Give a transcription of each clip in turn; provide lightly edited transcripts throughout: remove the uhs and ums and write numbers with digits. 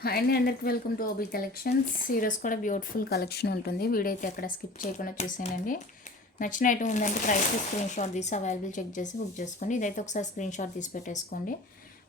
Hi అండి, అందరికి welcome to OB collections. ఈరోజు కూడా బ్యూటిఫుల్ కలెక్షన్ ఉంటుంది. వీడియో అయితే ఎక్కడ స్కిప్ చేయకుండా చూసానండి. నచ్చిన ఐటమ్ ఉందంటే ప్రైస్ స్క్రీన్ షాట్ తీసి అవైలబుల్ చెక్ చేసి బుక్ చేసుకోండి. ఇదైతే ఒకసారి స్క్రీన్ షాట్ తీసి పెట్టేసుకోండి.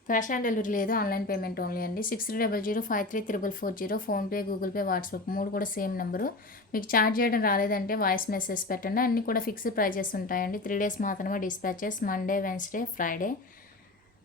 క్యాష్ ఆన్ డెలివరీ లేదు, ఆన్లైన్ పేమెంట్ ఓన్లీ అండి. 6300533440 ఫోన్పే, గూగుల్ పే, వాట్సాప్ 3 కూడా సేమ్ నెంబరు. మీకు ఛార్జ్ చేయడం రాలేదంటే వాయిస్ మెసేజ్ పెట్టండి. అన్నీ కూడా ఫిక్స్డ్ ప్రైజెస్ ఉంటాయండి. 3 days మాత్రమే డిస్పాచెస్, మండే, వెన్స్డే, ఫ్రైడే.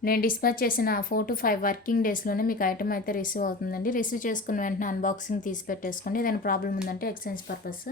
నేను డిస్పాచ్ చేసిన 4 to 5 వర్కింగ్ డేస్లోనే మీకు ఐటమ్ అయితే రిసీవ్ అవుతుందండి. రిసీవ్ చేసుకున్న వెంటనే అన్బాక్సింగ్ తీసి పెట్టేసుకోండి. ఏదైనా ప్రాబ్లం ఉందంటే exchange purpose,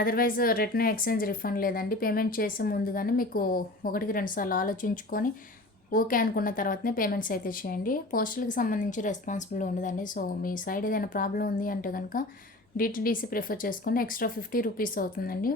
otherwise return exchange refund లేదండి. పేమెంట్ చేసే ముందుగానే మీకు 1-2 సార్లు ఆలోచించుకొని ఓకే అనుకున్న తర్వాతనే పేమెంట్స్ అయితే చేయండి. పోస్టల్కి సంబంధించి రెస్పాన్సిబుల్ ఉండదండి. సో మీ సైడ్ ఏదైనా ప్రాబ్లం ఉంది అంటే కనుక డిటిడిసి ప్రిఫర్ చేసుకోండి. ఎక్స్ట్రా 50 రూపీస్ అవుతుందండి.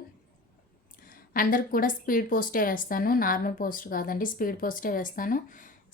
అందరికి కూడా స్పీడ్ పోస్టే వేస్తాను, నార్మల్ పోస్ట్ కాదండి, స్పీడ్ పోస్టే వేస్తాను.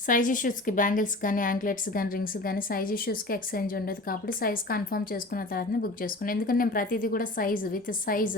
సైజ్ ఇష్యూస్కి బ్యాంగిల్స్ కానీ, యాంక్లెట్స్ కానీ, రింగ్స్ కానీ సైజ్ ఇష్యూస్కి ఎక్స్చేంజ్ ఉండదు. కాబట్టి సైజ్ కన్ఫర్మ్ చేసుకున్న తర్వాతనే బుక్ చేసుకున్నాను. ఎందుకంటే నేను ప్రతిదీ కూడా సైజ్ విత్ సైజ్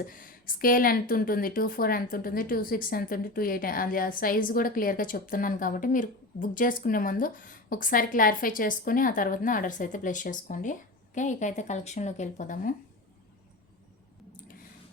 స్కేల్ ఎంత ఉంటుంది, 2/4 ఎంత ఉంటుంది, 2/6 ఎంత ఉంటుంది, 2/8 అది ఆ సైజ్ కూడా క్లియర్గా చెప్తున్నాను. కాబట్టి మీరు బుక్ చేసుకునే ముందు ఒకసారి క్లారిఫై చేసుకుని ఆ తర్వాతనే ఆర్డర్స్ అయితే ప్లేస్ చేసుకోండి. ఓకే, ఇకైతే కలెక్షన్లోకి వెళ్ళిపోదాము.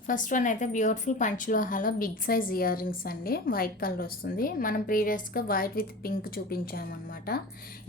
ఫస్ట్ వన్ అయితే బ్యూటిఫుల్ పంచలోహాలో బిగ్ సైజ్ ఇయర్ రింగ్స్ అండి. వైట్ కలర్ వస్తుంది. మనం ప్రీవియస్గా వైట్ విత్ పింక్ చూపించామన్నమాట.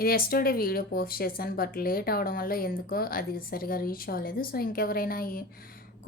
ఇది ఎస్టర్డే వీడియో పోస్ట్ చేశాను, బట్ లేట్ అవడం వల్ల ఎందుకో అది సరిగా రీచ్ అవ్వలేదు. సో ఇంకెవరైనా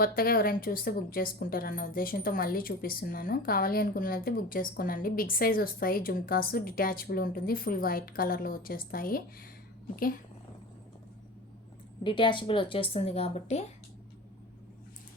కొత్తగా ఎవరైనా చూస్తే బుక్ చేసుకుంటారన్న ఉద్దేశంతో మళ్ళీ చూపిస్తున్నాను. కావాలి అనుకున్నట్లయితే బుక్ చేసుకోనండి. బిగ్ సైజ్ వస్తాయి, జుమ్కాసు డిటాచబుల్ ఉంటుంది, ఫుల్ వైట్ కలర్లో వచ్చేస్తాయి. ఓకే, డిటాచబుల్ వచ్చేస్తుంది కాబట్టి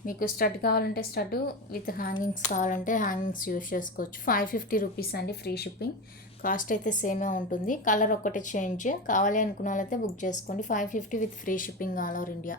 మీకు స్టడ్ కావాలంటే స్టడ్, విత్ హ్యాంగింగ్స్ కావాలంటే హ్యాంగింగ్స్ యూజ్ చేసుకోవచ్చు. 550 రూపీస్ అండి, ఫ్రీ షిప్పింగ్. కాస్ట్ అయితే సేమే ఉంటుంది, కలర్ ఒకటే చేంజ్. కావాలి అనుకున్న వాళ్ళైతే బుక్ చేసుకోండి. 550 with free shipping all over India.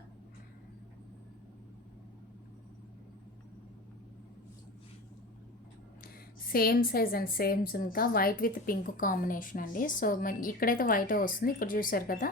Same size and same ఇంకా వైట్ విత్ పింక్ కాంబినేషన్ అండి. సో ఇక్కడైతే వైట్ వస్తుంది, ఇక్కడ చూసారు కదా.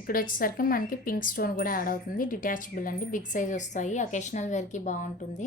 ఇక్కడ వచ్చేసరికి మనకి పింక్ స్టోన్ కూడా యాడ్ అవుతుంది. డిటాచబుల్ అండి, బిగ్ సైజ్ వస్తాయి, అకేషనల్ వేర్కి బాగుంటుంది.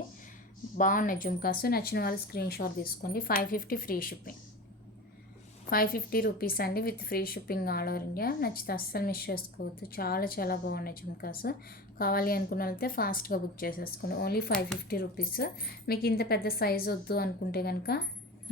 బాగున్నాయి జుమ్కాస్. నచ్చిన వాళ్ళు స్క్రీన్ షాట్ తీసుకోండి. 550 ఫ్రీ షిప్పింగ్. 550 రూపీస్ అండి, with free shipping all over India. నచ్చితే అస్సలు మిస్ చేసుకోవద్దు, చాలా చాలా బాగున్నాయి జుమ్కాస్. కావాలి అనుకున్న వాళ్ళైతే ఫాస్ట్గా బుక్ చేసేసుకోండి. Only 550 rupees. మీకు ఇంత పెద్ద సైజ్ వద్దు అనుకుంటే కనుక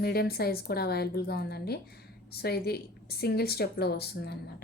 మీడియం సైజ్ కూడా అవైలబుల్గా ఉందండి. సో ఇది సింగిల్ స్టెప్లో వస్తుంది అనమాట.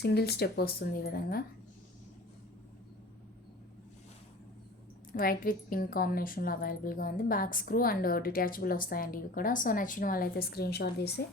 సింగిల్ స్టెప్ వస్తుంది ఈ విధంగా. వైట్ విత్ పింక్ కాంబినేషన్లో అవైలబుల్గా ఉంది. బ్యాక్ స్క్రూ అండ్ డిటాచబుల్ వస్తాయండి ఇవి కూడా. సో నచ్చిన వాళ్ళైతే స్క్రీన్ షాట్ తీసి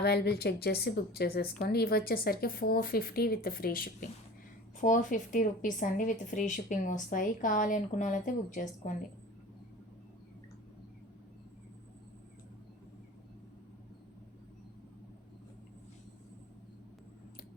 అవైలబుల్ చెక్ చేసి బుక్ చేసేసుకోండి. ఇవి వచ్చేసరికి 450 విత్ ఫ్రీ షిప్పింగ్. 450 రూపీస్ అండి, విత్ ఫ్రీ షిప్పింగ్ వస్తాయి. కావాలి అనుకున్న వాళ్ళైతే బుక్ చేసుకోండి.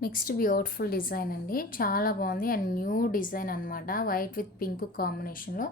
నెక్స్ట్ బ్యూటిఫుల్ డిజైన్ అండి, చాలా బాగుంది అండ్ న్యూ డిజైన్ అనమాట. వైట్ విత్ పింక్ కాంబినేషన్లో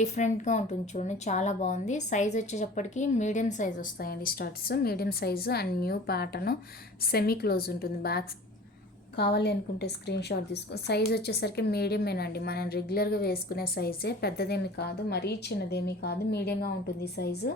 డిఫరెంట్గా ఉంటుంది చూడండి, చాలా బాగుంది. సైజ్ వచ్చేటప్పటికి మీడియం సైజ్ వస్తాయండి studs, medium size and new pattern. Semi close ఉంటుంది బ్యాక్. కావాలి అనుకుంటే స్క్రీన్ షాట్ తీసుకో. సైజ్ వచ్చేసరికి మీడియమేనండి, మనం రెగ్యులర్గా వేసుకునే సైజే, పెద్దదేమి కాదు, మరీ చిన్నదేమీ కాదు, మీడియంగా ఉంటుంది సైజు.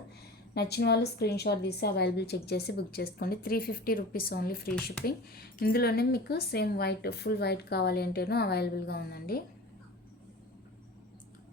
నచ్చిన వాళ్ళు స్క్రీన్ షాట్ తీసి అవైలబుల్ చెక్ చేసి బుక్ చేసుకోండి. 350 రూపీస్ ఓన్లీ, ఫ్రీ షిప్పింగ్. ఇందులోనే మీకు సేమ్ వైట్, ఫుల్ వైట్ కావాలి అంటేనూ అవైలబుల్గా ఉందండి.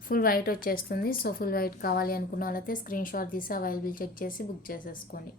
ఫుల్ వైట్ వచ్చేస్తుంది. సో ఫుల్ వైట్ కావాలి అనుకున్న వాళ్ళైతే స్క్రీన్ షాట్ తీసి అవైలబుల్ చెక్ చేసి బుక్ చేసేసుకోండి.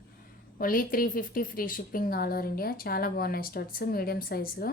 Only 350 free shipping all over India. చాలా బాగున్నాయి స్టడ్స్ మీడియం సైజులో.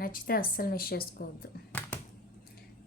నచ్చితే అస్సలు మిస్ చేసుకోవద్దు.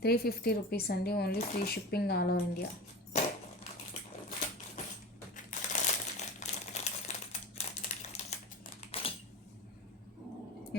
350 రూపీస్ అండి, only free shipping all over India.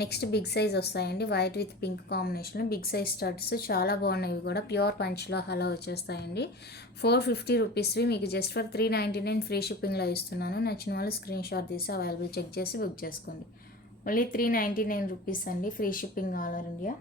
Next big size వస్తాయండి, వైట్ విత్ పింక్ కాంబినేషన్లో బిగ్ సైజ్ స్టడ్స్ చాలా బాగున్నాయి. ఇవి కూడా ప్యూర్ పంచ్లో అలా వచ్చేస్తాయండి. 450 రూపీస్వి మీకు జస్ట్ ఫర్ 399 ఫ్రీ షిప్పింగ్లో ఇస్తున్నాను. నచ్చిన వాళ్ళు స్క్రీన్ షాట్ తీసి అవైలబుల్ చెక్ చేసి బుక్ చేసుకోండి. ఓన్లీ 399 రూపీస్ అండి, free shipping all over India.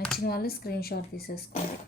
నచ్చిన వాళ్ళు స్క్రీన్ షాట్ తీసేసుకోండి.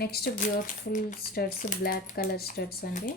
Next beautiful studs, black colour studs అండి.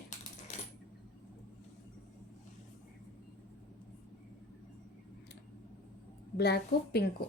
బ్లాక్ పింక్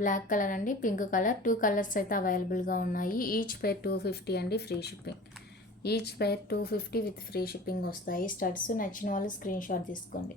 బ్లాక్ కలర్ అండి, పింక్ కలర్, 2 కలర్స్ అయితే అవైలబుల్గా ఉన్నాయి. ఈచ్ పేర్ 250 అండి, free shipping. Each pair 250 with free shipping వస్తాయి. స్టడ్స్ నచ్చిన వాళ్ళు స్క్రీన్ షాట్ తీసుకోండి.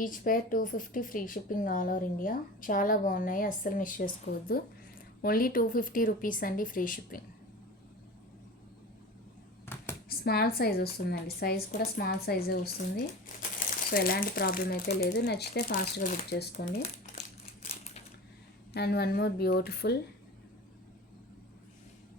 Each pair 250 free shipping all over India. చాలా బాగున్నాయి, అస్సలు మిస్ చేసుకోవద్దు. ఓన్లీ 250 రూపీస్ అండి, ఫ్రీ షిప్పింగ్. స్మాల్ సైజ్ వస్తుందండి, సైజ్ కూడా స్మాల్ సైజే వస్తుంది. సో ఎలాంటి ప్రాబ్లం అయితే లేదు. నచ్చితే ఫాస్ట్గా బుక్ చేసుకోండి. And one more beautiful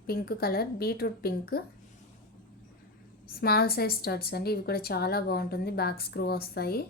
pink colour, beetroot pink, small size studs అండి. ఇవి కూడా చాలా బాగుంటుంది, బ్యాక్ స్క్రూ వస్తాయి.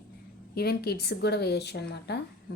ఈవెన్ కిడ్స్కి కూడా వేయచ్చు అనమాట.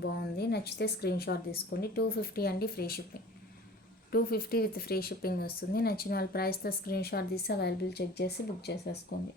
బాగుంది, నచ్చితే స్క్రీన్ షాట్ తీసుకోండి. 250 అండి, free shipping. 250 with free shipping వస్తుంది. నచ్చిన వాళ్ళ ప్రైస్తో స్క్రీన్ షాట్ తీసి అవైలబుల్ చెక్ చేసి బుక్ చేసేసుకోండి.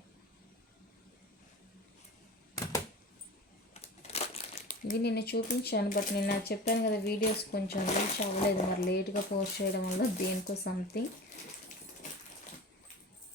ఇది నిన్న చూపించాను, బట్ నిన్న చెప్పాను కదా వీడియోస్ కొంచెం రీచ్ అవ్వలేదు, మరి లేట్గా పోస్ట్ చేయడం వల్ల దేనికో సంథింగ్.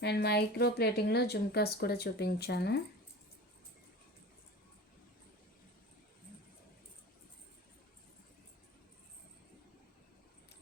అండ్ మైక్రో ప్లేటింగ్లో జుమ్కాస్ కూడా చూపించాను.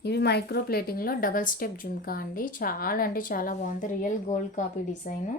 ఇవి మైక్రో ప్లేటింగ్లో డబల్ స్టెప్ జుమ్కా అండి. చాలా అంటే చాలా బాగుంది, real gold copy design,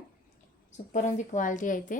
super ఉంది క్వాలిటీ అయితే.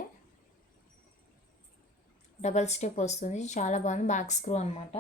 డబల్ స్టెప్ వస్తుంది, చాలా బాగుంది, బ్యాక్ స్క్రూ అనమాట.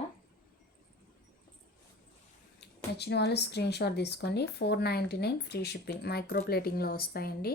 నచ్చిన వాళ్ళు స్క్రీన్ షాట్ తీసుకోండి. 499 ఫ్రీ షిప్పింగ్, మైక్రో ప్లేటింగ్లో వస్తాయండి.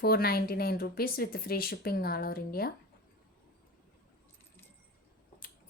499 rupees with free shipping all over India.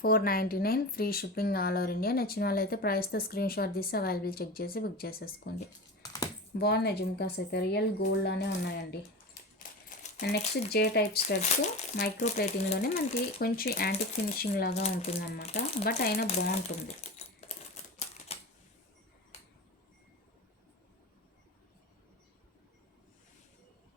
499 free shipping all over India. నచ్చిన వాళ్ళు అయితే ప్రైస్తో స్క్రీన్ షాట్ తీసి అవైలబుల్ చెక్ చేసి బుక్ చేసేసుకోండి. బాగున్నాయి జుమ్కాస్ అయితే, రియల్ గోల్డ్ లానే ఉన్నాయండి. And next J type studs, micro ప్లేటింగ్లోనే మనకి కొంచెం యాంటిక్ ఫినిషింగ్ లాగా ఉంటుంది అనమాట, బట్ అయినా బాగుంటుంది.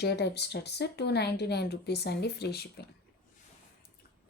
జే టైప్ స్టడ్స్ 299 రూపీస్ అండి, free shipping.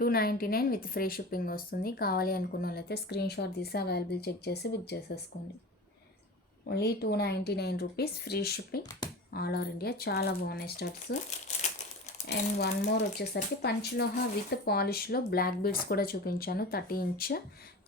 299 with free shipping వస్తుంది. కావాలి అనుకున్న వాళ్ళైతే స్క్రీన్ షాట్ తీసి అవైలబుల్ చెక్ చేసి బుక్ చేసేసుకోండి. Only 299 rupees, free shipping all over India. చాలా బాగున్నాయి స్టడ్స్. అండ్ వన్ మోర్ వచ్చేసరికి పంచలోహ విత్ పాలిష్లో బ్లాక్ బీడ్స్ కూడా చూపించాను, 30 ఇంచ్.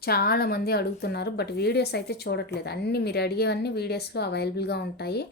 చాలామంది అడుగుతున్నారు, బట్ వీడియోస్ అయితే చూడట్లేదు. అన్నీ మీరు అడిగేవన్నీ వీడియోస్లో అవైలబుల్గా ఉంటాయి,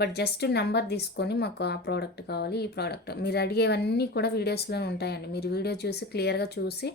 బట్ జస్ట్ నెంబర్ తీసుకొని మాకు ఆ ప్రోడక్ట్ కావాలి, ఈ ప్రోడక్ట్, మీరు అడిగేవన్నీ కూడా వీడియోస్లోనే ఉంటాయండి. మీరు వీడియో చూసి క్లియర్గా చూసి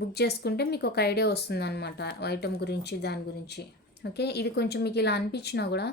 బుక్ చేసుకుంటే మీకు ఒక ఐడియా వస్తుంది అనమాట ఐటమ్ గురించి, దాని గురించి. ఓకే, ఇది కొంచెం మీకు ఇలా అనిపించినా కూడా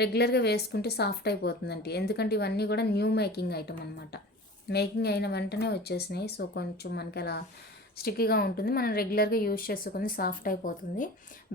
రెగ్యులర్గా వేసుకుంటే సాఫ్ట్ అయిపోతుందండి, ఎందుకంటే ఇవన్నీ కూడా న్యూ మేకింగ్ ఐటమ్ అనమాట. మేకింగ్ అయిన వెంటనే వచ్చేసినాయి, సో కొంచెం మనకి అలా స్టిక్కీగా ఉంటుంది. మనం రెగ్యులర్గా యూజ్ చేసుకుని సాఫ్ట్ అయిపోతుంది.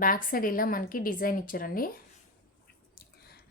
బ్యాక్ సైడ్ ఇలా మనకి డిజైన్ ఇచ్చారండి.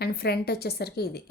అండ్ ఫ్రంట్ వచ్చేసరికి ఇది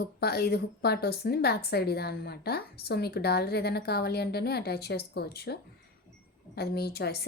హుక్ పార్ట్ వస్తుంది, బ్యాక్ సైడ్ ఇదా అనమాట. సో మీకు డాలర్ ఏదైనా కావాలి అంటేనే అటాచ్ చేసుకోవచ్చు, అది మీ చాయిస్.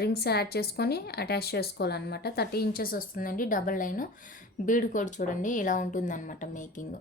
రింగ్స్ యాడ్ చేసుకొని అటాచ్ చేసుకోవాలన్నమాట. 30 ఇంచెస్ వస్తుందండి, డబల్ లైన్. బీడ్ కోడ్ చూడండి ఇలా ఉంటుందన్నమాట. మేకింగ్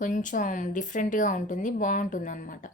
కొంచెం డిఫరెంట్గా ఉంటుంది, బాగుంటుంది అనమాట.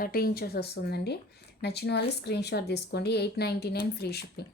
30 ఇంచెస్ వస్తుందండి. నచ్చిన వాళ్ళు స్క్రీన్ షాట్ తీసుకోండి. 899 ఫ్రీ షిప్పింగ్.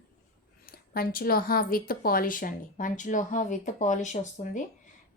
పంచలోహ విత్ పాలిష్ అండి, పంచలోహ విత్ పాలిష్ వస్తుంది.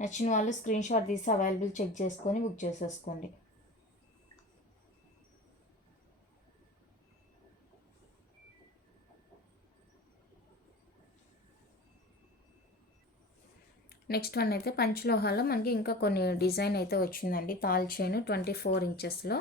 నచ్చిన వాళ్ళు స్క్రీన్ షాట్ తీసి అవైలబుల్ చెక్ చేసుకొని బుక్ చేసేసుకోండి. నెక్స్ట్ వన్ అయితే పంచలోహాలో మనకి ఇంకా కొన్ని డిజైన్ అయితే వచ్చిందండి. తాల్ చైన్ 24 ఇంచెస్లో.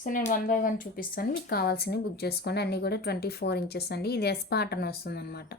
సో నేను 1 బై 1 చూపిస్తాను, మీకు కావాల్సినవి బుక్ చేసుకోండి. అన్నీ కూడా 24 ఇంచెస్ అండి. ఇది ఎస్ ప్యాటర్న్ వస్తుంది అనమాట.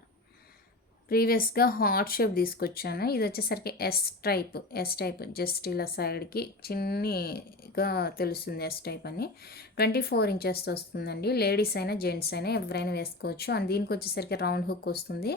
ప్రీవియస్గా హార్ట్ షేప్ తీసుకొచ్చాను, ఇది వచ్చేసరికి ఎస్ టైప్ జస్ట్ ఇలా సైడ్కి చిన్నగా తెలుస్తుంది ఎస్ టైప్ అని. 24 ఇంచెస్ వస్తుందండి. లేడీస్ అయినా జెంట్స్ అయినా ఎవరైనా వేసుకోవచ్చు. అండ్ దీనికి వచ్చేసరికి రౌండ్ హుక్ వస్తుంది,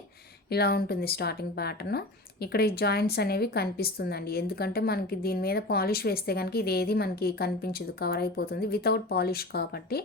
ఇలా ఉంటుంది స్టార్టింగ్ ప్యాటర్న్. ఇక్కడ ఈ జాయింట్స్ అనేవి కనిపిస్తుందండి, ఎందుకంటే మనకి దీని మీద పాలిష్ వేస్తే కనుక ఇది ఏది మనకి కనిపించదు, కవర్ అయిపోతుంది. వితౌట్ పాలిష్ కాబట్టి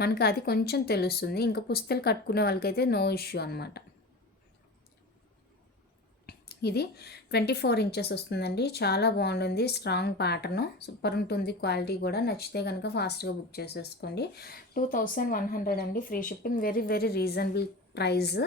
మనకి అది కొంచెం తెలుస్తుంది. ఇంకా పుస్తలు కట్టుకునే వాళ్ళకైతే నో ఇష్యూ అనమాట. ఇది 24 ఇంచెస్ వస్తుందండి. చాలా బాగుంటుంది, స్ట్రాంగ్ ప్యాటర్న్, సూపర్ ఉంటుంది క్వాలిటీ కూడా. నచ్చితే కనుక ఫాస్ట్గా బుక్ చేసేసుకోండి. 2100 అండి, free shipping. Very very reasonable price.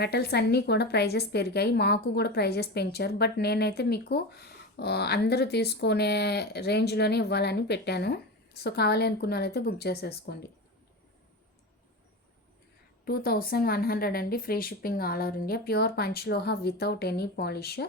Metals అన్నీ కూడా ప్రైజెస్ పెరిగాయి, మాకు కూడా ప్రైజెస్ పెంచారు. బట్ నేనైతే మీకు అందరూ తీసుకునే రేంజ్లోనే ఇవ్వాలని పెట్టాను. సో కావాలి అనుకున్న వాళ్ళైతే బుక్ చేసేసుకోండి. 2100 అండి, free shipping all over India. Pure పంచలోహ వితౌట్ ఎనీ పాలిష్,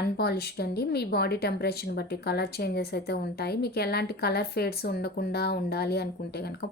అన్పాలిష్డ్ అండి. మీ బాడీ టెంపరేచర్ని బట్టి కలర్ చేంజెస్ అయితే ఉంటాయి. మీకు ఎలాంటి కలర్ ఫేడ్స్ ఉండకుండా ఉండాలి అనుకుంటే కనుక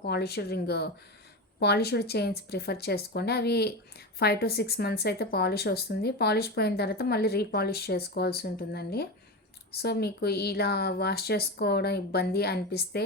పాలిష్డ్ చైన్స్ ప్రిఫర్ చేసుకోండి. అవి 5 to 6 months అయితే పాలిష్ వస్తుంది. పాలిష్ పోయిన తర్వాత మళ్ళీ రీపాలిష్ చేసుకోవాల్సి ఉంటుందండి. సో మీకు ఇలా వాష్ చేసుకోవడం ఇబ్బంది అనిపిస్తే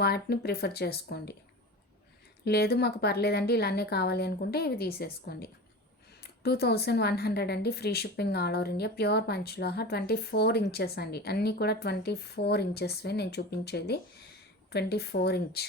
వాటిని ప్రిఫర్ చేసుకోండి. లేదు మాకు పర్లేదండి ఇలానే కావాలి అనుకుంటే ఇవి తీసేసుకోండి. 2100 అండి, free shipping all over India. Pure పంచలోహ 24 inches అండి. అన్నీ కూడా 24 inches నేను చూపించేది 24 inch.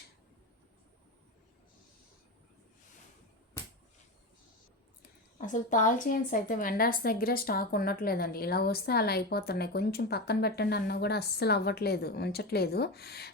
అసలు తాల్ చైన్స్ అయితే వెండర్స్ దగ్గర స్టాక్ ఉండట్లేదండి. ఇలా వస్తే అలా అయిపోతున్నాయి. కొంచెం పక్కన పెట్టండి అన్నా కూడా అస్సలు అవ్వట్లేదు, ఉంచట్లేదు.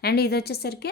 అండ్ ఇది వచ్చేసరికి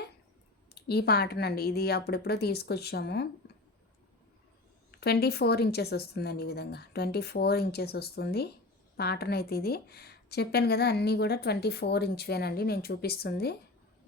ఈ ప్యాటర్న్ అండి. ఇది అప్పుడెప్పుడో తీసుకొచ్చాము. 24 inches వస్తుందండి. ఈ విధంగా 24 inches వస్తుంది ప్యాటర్న్ అయితే. ఇది చెప్పాను కదా అన్నీ కూడా 24 inchవేనండి నేను చూపిస్తుంది.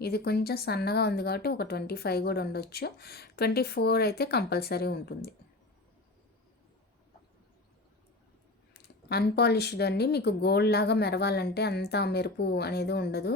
ఇది కొంచెం సన్నగా ఉంది కాబట్టి ఒక 25 కూడా ఉండొచ్చు. 24 అయితే కంపల్సరీ ఉంటుంది. అన్పాలిష్డ్ అండి. మీకు గోల్డ్ లాగా మెరవాలంటే అంత మెరుపు అనేది ఉండదు.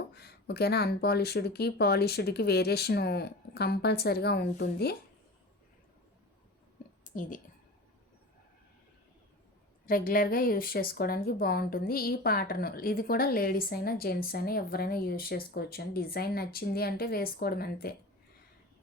ఓకేనా. అన్పాలిష్డ్కి పాలిష్డ్కి వేరియేషన్ కంపల్సరీగా ఉంటుంది. ఇది రెగ్యులర్గా యూజ్ చేసుకోవడానికి బాగుంటుంది ఈ ప్యాటర్న్. ఇది కూడా లేడీస్ అయినా జెంట్స్ అయినా ఎవరైనా యూజ్ చేసుకోవచ్చు అండి. డిజైన్ నచ్చింది అంటే వేసుకోవడం అంతే.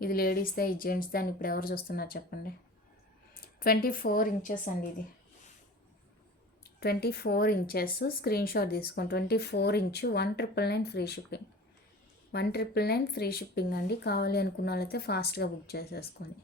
ఇది లేడీస్దే, ఇది జెంట్స్దే అని ఇప్పుడు ఎవరు చూస్తున్నారు చెప్పండి. 24 inches అండి. ఇది 24 inches. స్క్రీన్ షాట్ తీసుకోండి. 24 inch 1999 free shipping. 1999 free shipping అండి. కావాలి అనుకున్న వాళ్ళైతే ఫాస్ట్గా బుక్ చేసేసుకోండి.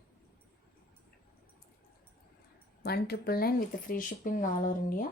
1999 with free shipping all over India.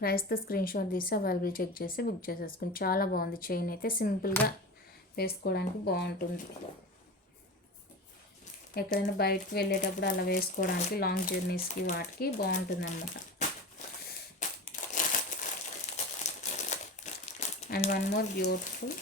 ప్రైస్తో స్క్రీన్ షాట్ తీసి అవైలబుల్ చెక్ చేసి బుక్ చేసేసుకోండి. చాలా బాగుంది చైన్ అయితే, సింపుల్గా వేసుకోవడానికి బాగుంటుంది. ఎక్కడైనా బయటకు వెళ్ళేటప్పుడు అలా వేసుకోవడానికి లాంగ్ జర్నీస్కి వాటికి బాగుంటుంది అన్నమాట. And one more beautiful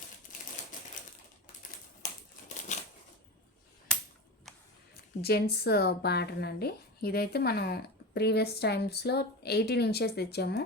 gents pattern అండి. ఇదైతే మనం ప్రీవియస్ టైమ్స్లో 18 inches తెచ్చాము.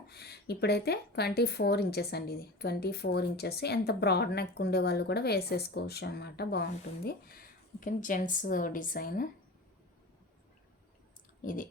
ఇప్పుడైతే 24 inches అండి. ఇది 24 inches. ఎంత బ్రాడ్ నెక్ ఉండే వాళ్ళు కూడా వేసేసుకోవచ్చు అన్నమాట, బాగుంటుంది. ఓకే, జెంట్స్ డిజైన్ ఇది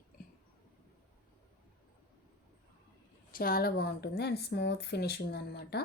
చాలా బాగుంటుంది అండ్ స్మూత్ ఫినిషింగ్ అనమాట.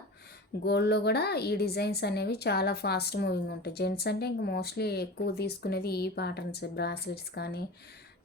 గోల్డ్లో కూడా ఈ డిజైన్స్ అనేవి చాలా ఫాస్ట్ మూవింగ్ ఉంటాయి. జెంట్స్ అంటే ఇంక మోస్ట్లీ ఎక్కువ తీసుకునేది ఈ ప్యాటర్న్స్, బ్రాస్లెట్స్ కానీ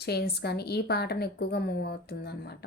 చైన్స్ కానీ ఈ ప్యాటర్న్ ఎక్కువగా మూవ్ అవుతుంది అనమాట.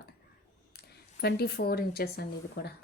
24 inches అండి. ఇది కూడా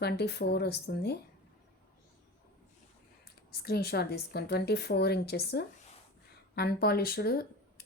24 వస్తుంది. స్క్రీన్ షాట్ తీసుకోండి. 24 inches అన్పాలిష్డ్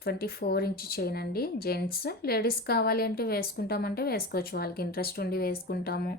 24 inch చైన్ అండి. జెంట్స్, లేడీస్ కావాలి అంటే వేసుకుంటామంటే వేసుకోవచ్చు. వాళ్ళకి ఇంట్రెస్ట్ ఉండి వేసుకుంటాము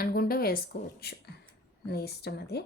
అనుకుంటే వేసుకోవచ్చు, మీ ఇష్టం అది.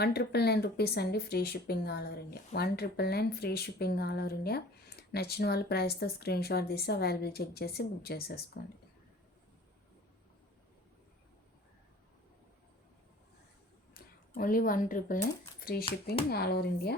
1999 రూపీస్ అండి, free shipping all over India. 1999 free shipping all over India. నచ్చిన వాళ్ళు ప్రైస్తో స్క్రీన్ షాట్ తీసి అవైలబుల్ చెక్ చేసి బుక్ చేసేసుకోండి. Only 1999 free shipping all over India.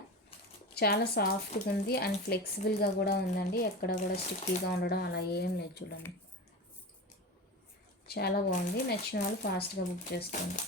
చాలా సాఫ్ట్గా ఉంది అండ్ ఫ్లెక్సిబుల్గా కూడా ఉందండి. ఎక్కడ కూడా స్టిక్కీగా ఉండడం అలా ఏం లేదు, చూడండి చాలా బాగుంది. నచ్చిన వాళ్ళు ఫాస్ట్గా బుక్ చేసుకోండి.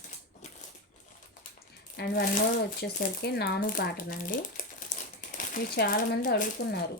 అండ్ వన్ మోర్ వచ్చేసరికి నాను ప్యాటర్న్ అండి. ఇది చాలామంది అడుగుతున్నారు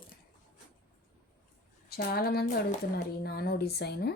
ఈ నానో డిజైన్.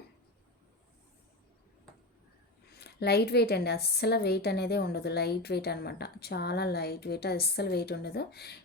లైట్ వెయిట్ అండి, అస్సలు వెయిట్ అనేది ఉండదు. లైట్ వెయిట్ అనమాట, చాలా లైట్ వెయిట్, అస్సలు వెయిట్ ఉండదు.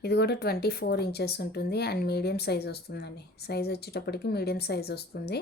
ఇది కూడా 24 inches ఉంటుంది అండ్ మీడియం సైజ్ వస్తుందండి. సైజ్ వచ్చేటప్పటికి మీడియం సైజ్ వస్తుంది.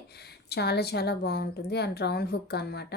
చాలా చాలా బాగుంటుంది అండ్ రౌండ్ హుక్ అనమాట.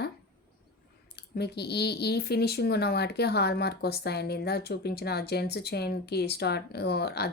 మీకు ఈ ఫినిషింగ్ ఉన్న వాటికి హాల్ మార్క్ వస్తాయండి. ఇందాక చూపించిన జెంట్స్ చైన్కి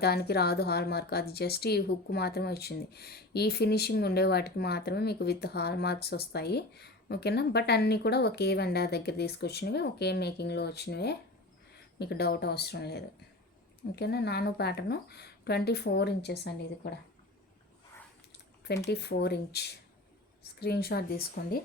దానికి రాదు హాల్ మార్క్, అది జస్ట్ ఈ హుక్ మాత్రమే వచ్చింది. ఈ ఫినిషింగ్ ఉండే వాటికి మాత్రమే మీకు విత్ హాల్ మార్క్స్ వస్తాయి. ఓకేనా. బట్ అన్నీ కూడా ఒకే వెండర్ దగ్గర తీసుకొచ్చినవి, ఒకే మేకింగ్లో వచ్చినవే, మీకు డౌట్ అవసరం లేదు. ఓకేనా. నాను ప్యాటర్ను 24 inches అండి. ఇది కూడా 24 ఇంచ్ స్క్రీన్ షాట్ తీసుకోండి.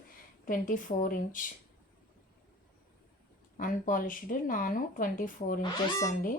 24 ఇంచ్ అన్పాలిష్డ్ నాను 24 ఇంచెస్ అండి.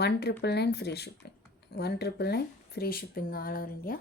1999 free shipping. 1999 free shipping all over India.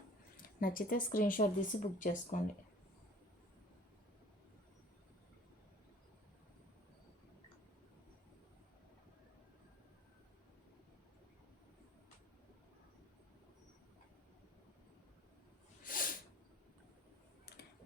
నచ్చితే స్క్రీన్ షాట్ తీసి బుక్ చేసుకోండి.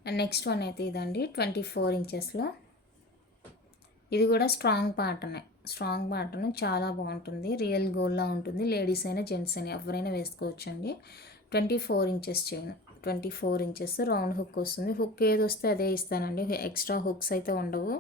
అండ్ నెక్స్ట్ వన్ అయితే ఇదండి 24 ఇంచెస్లో. ఇది కూడా స్ట్రాంగ్ ప్యాటర్న్ చాలా బాగుంటుంది. రియల్ గోల్డ్లా ఉంటుంది. లేడీస్ అయినా జెంట్స్ అయినా ఎవరైనా వేసుకోవచ్చు అండి. 24 inches chain, 24 inches round hook వస్తుంది. హుక్ ఏది వస్తే అదే ఇస్తానండి. ఎక్స్ట్రా హుక్స్ అయితే ఉండవు.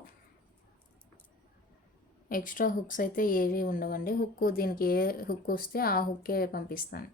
ఎక్స్ట్రా హుక్స్ అయితే ఏవి ఉండవండి. దీనికి ఏ హుక్ వస్తే ఆ హుక్కే పంపిస్తాను.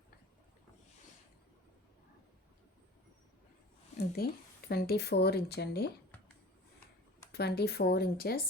ఇది 24 ఇంచ్ అండి. 24 ఇంచెస్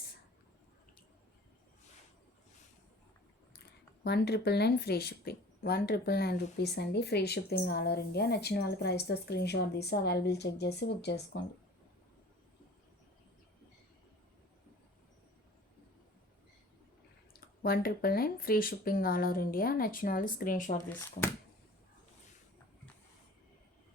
1999 ఫ్రీ షిప్పింగ్. 1999 రూపీస్ అండి. Free shipping all over India. నచ్చిన వాళ్ళ ప్రైస్తో స్క్రీన్ షాట్ తీసి అవైలబుల్ చెక్ చేసి బుక్ చేసుకోండి. 1999 free shipping all over India. నచ్చిన వాళ్ళు స్క్రీన్ షాట్ తీసుకోండి.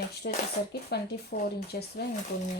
నెక్స్ట్ వచ్చేసరికి 24 ఇంచెస్లో ఇంకొన్ని,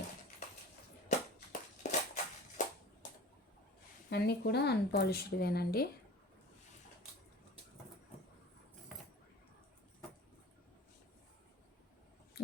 అన్నీ కూడా అన్పాలిష్డ్వేనండి.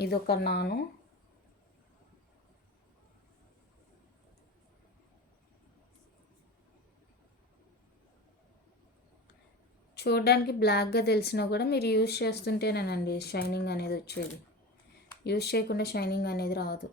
ఇదొక నాను, చూడడానికి బ్లాక్గా తెలిసినా కూడా మీరు యూజ్ చేస్తుంటేనేనండి షైనింగ్ అనేది వచ్చేది. యూజ్ చేయకుండా షైనింగ్ అనేది రాదు.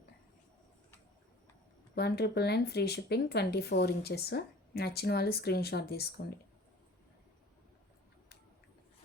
1999 ఫ్రీ షిప్పింగ్. 24 ఇంచెస్. నచ్చిన వాళ్ళు స్క్రీన్ షాట్ తీసుకోండి.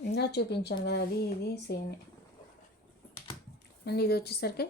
ఇంకా చూపించాను కదా, అది ఇది సేమే. అండ్ ఇది వచ్చేసరికి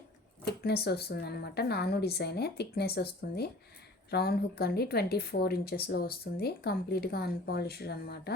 థిక్నెస్ వస్తుంది అనమాట. నాను డిజైనే థిక్నెస్ వస్తుంది. రౌండ్ హుక్ అండి. 24 ఇంచెస్లో వస్తుంది. కంప్లీట్గా అన్పాలిష్డ్ అనమాట.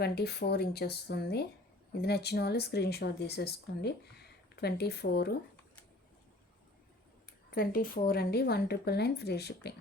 24 ఇంచ్ వస్తుంది. ఇది నచ్చిన వాళ్ళు స్క్రీన్ షాట్ తీసేసుకోండి. 24 అండి. 1999 free shipping.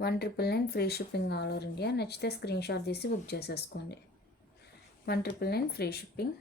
1999 free shipping all over India. నచ్చితే స్క్రీన్ షాట్ తీసి బుక్ చేసేసుకోండి. 1999 ఫ్రీ షిప్పింగ్.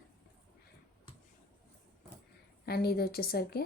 అండ్ ఇది వచ్చేసరికి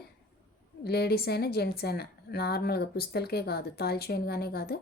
లేడీస్ అయినా జెంట్స్ అయినా నార్మల్గా పుస్తలకే కాదు, తాల్ చైన్గానే కాదు,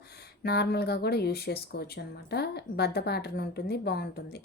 నార్మల్గా కూడా యూజ్ చేసుకోవచ్చు అనమాట. బద్ద ప్యాటర్న్ ఉంటుంది, బాగుంటుంది.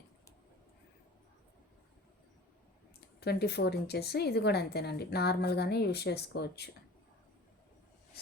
24 ఇంచెస్. ఇది కూడా అంతేనండి, నార్మల్గానే యూజ్ చేసుకోవచ్చు.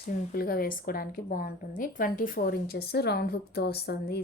సింపుల్గా వేసుకోవడానికి బాగుంటుంది. 24 ఇంచెస్ రౌండ్ హుక్తో వస్తుంది.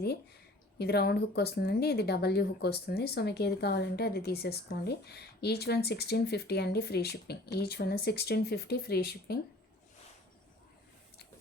ఇది రౌండ్ హుక్ వస్తుందండి. ఇది డబ్ల్యూ హుక్ వస్తుంది. సో మీకు ఏది కావాలంటే అది తీసేసుకోండి. ఈచ్ వన్ 1650 అండి. Free shipping. Each one 1650 free shipping.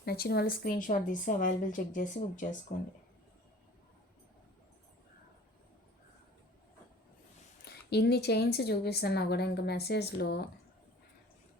నచ్చిన వాళ్ళు స్క్రీన్ షాట్ తీసి అవైలబుల్ చెక్ చేసి బుక్ చేసుకోండి. ఇన్ని చైన్స్ చూపిస్తున్నా కూడా ఇంకా మెసేజ్లో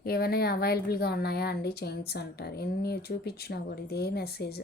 ఏమైనా అవైలబుల్గా ఉన్నాయా అండి చైన్స్ అంటారు. ఎన్ని చూపించినా కూడా ఇదే మెసేజ్.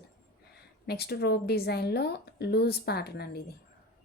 నెక్స్ట్ రోప్ డిజైన్లో లూజ్ ప్యాటర్న్ అండి. ఇది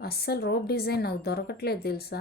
అస్సలు రోప్ డిజైన్ నాకు దొరకట్లేదు తెలుసా.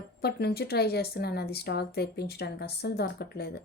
ఎప్పటి నుంచి ట్రై చేస్తున్నాను అది స్టాక్ తెప్పించడానికి, అస్సలు దొరకట్లేదు.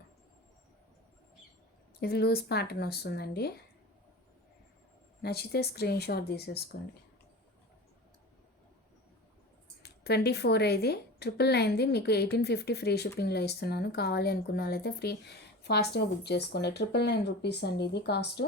ఇది లూజ్ ప్యాటర్న్ వస్తుందండి. నచ్చితే స్క్రీన్ షాట్ తీసేసుకోండి. 24 ఇది 999 మీకు 1850 ఫ్రీ షిప్పింగ్లో ఇస్తున్నాను. కావాలి అనుకున్న వాళ్ళైతే ఫాస్ట్గా బుక్ చేసుకోండి. 999 రూపీస్ అండి ఇది కాస్ట్.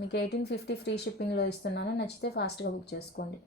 మీకు 1850 ఫ్రీ షిప్పింగ్లో ఇస్తున్నాను. నచ్చితే ఫాస్ట్గా బుక్ చేసుకోండి.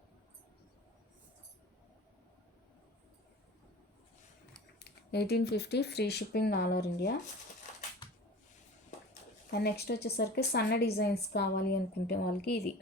$1850 free shipping all over India. And next వచ్చేసరికి సన్న డిజైన్స్ కావాలి అనుకుంటే వాళ్ళకి ఇది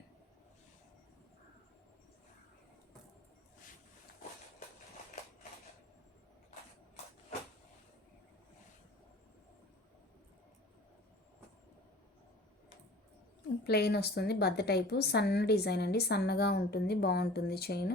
ప్లెయిన్ వస్తుంది. బద్ద టైపు సన్న డిజైన్ అండి. సన్నగా ఉంటుంది, బాగుంటుంది చైన్.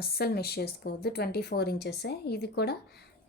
అస్సలు మిస్ చేసుకోవద్దు. 24 ఇంచెసే. ఇది కూడా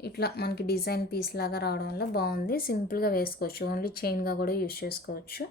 ఇట్లా మనకి డిజైన్ పీస్ లాగా రావడం వల్ల బాగుంది. సింపుల్గా వేసుకోవచ్చు. ఓన్లీ చైన్గా కూడా యూజ్ చేసుకోవచ్చు.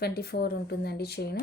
24 ఉంటుందండి చైన్.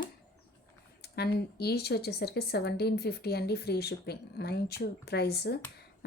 అండ్ ఈచ్ వచ్చేసరికి 1750 అండి, ఫ్రీ షిప్పింగ్. మంచి ప్రైస్,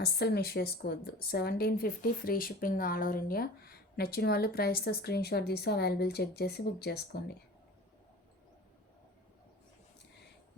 అస్సలు మిస్ చేసుకోవద్దు. 1750 free shipping all over India. నచ్చిన వాళ్ళు ప్రైస్తో స్క్రీన్ షాట్ తీసి అవైలబుల్ చెక్ చేసి బుక్ చేసుకోండి.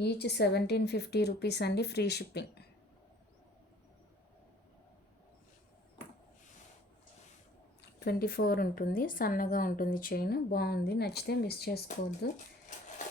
ఈచ్ 1750 రూపీస్ అండి, ఫ్రీ షిప్పింగ్. $24 ఉంటుంది, సన్నగా ఉంటుంది చైన్, బాగుంది. నచ్చితే మిస్ చేసుకోవద్దు.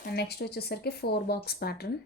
అండ్ నెక్స్ట్ వచ్చేసరికి 4 బాక్స్ ప్యాటర్న్,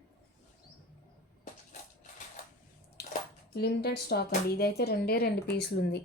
లిమిటెడ్ స్టాక్ అండి. ఇదైతే 2 పీసులు ఉంది.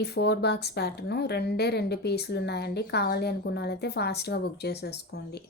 ఈ 4 బాక్స్ ప్యాటర్ను 2 పీసులు ఉన్నాయండి. కావాలి అనుకున్న వాళ్ళైతే ఫాస్ట్గా బుక్ చేసేసుకోండి.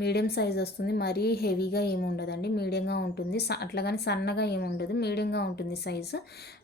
మీడియం సైజ్ వస్తుంది, మరీ హెవీగా ఏమి ఉండదండి, మీడియంగా ఉంటుంది. అట్లాగని సన్నగా ఏమి ఉండదు, మీడియంగా ఉంటుంది సైజు.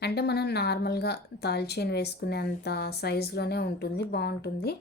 అంటే మనం నార్మల్గా తాల్చైన్ వేసుకునే అంత సైజులోనే ఉంటుంది, బాగుంటుంది.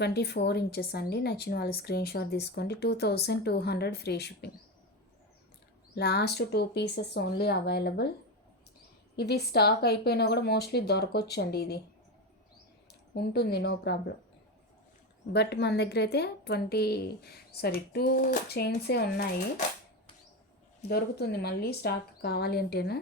24 ఇంచెస్ అండి. నచ్చిన వాళ్ళు స్క్రీన్ షాట్ తీసుకోండి. 2200 free shipping. Last 2 pieces only available. ఇది స్టాక్ అయిపోయినా కూడా మోస్ట్లీ దొరకొచ్చండి, ఇది ఉంటుంది, నో ప్రాబ్లం. బట్ మన దగ్గర అయితే 2 చైన్సే ఉన్నాయి, దొరుకుతుంది మళ్ళీ స్టాక్ కావాలి అంటేను.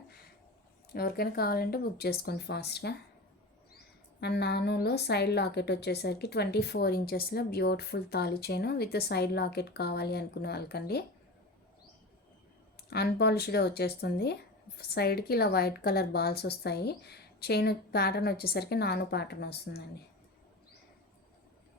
ఎవరికైనా కావాలంటే బుక్ చేసుకోండి ఫాస్ట్గా. అండ్ నానులో సైడ్ లాకెట్ వచ్చేసరికి 24 ఇంచెస్లో బ్యూటిఫుల్ తాళి చైన్ విత్ సైడ్ లాకెట్ కావాలి అనుకునే వాళ్ళకండి. అన్పాలిష్డ్ వచ్చేస్తుంది. సైడ్కి ఇలా వైట్ కలర్ బాల్స్ వస్తాయి. చైన్ ప్యాటర్న్ వచ్చేసరికి నాను ప్యాటర్న్ వస్తుందండి.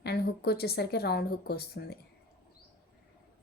అండ్ హుక్ వచ్చేసరికి రౌండ్ హుక్ వస్తుంది.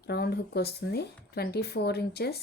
24 ఇంచెస్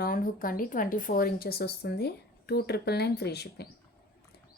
రౌండ్ హుక్ అండి. 24 ఇంచెస్ వస్తుంది. 2999 free shipping.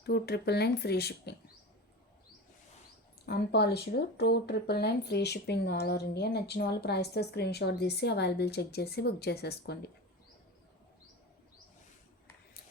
2999 free shipping. Unpolished 2999 free shipping all over India. నచ్చిన వాళ్ళు ప్రైస్తో స్క్రీన్ షాట్ తీసి అవైలబుల్ చెక్ చేసి బుక్ చేసేసుకోండి.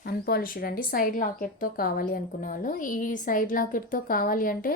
అన్పాలిష్డ్ అండి. సైడ్ లాకెట్తో కావాలి అనుకునే వాళ్ళు, ఈ సైడ్ లాకెట్తో కావాలి అంటే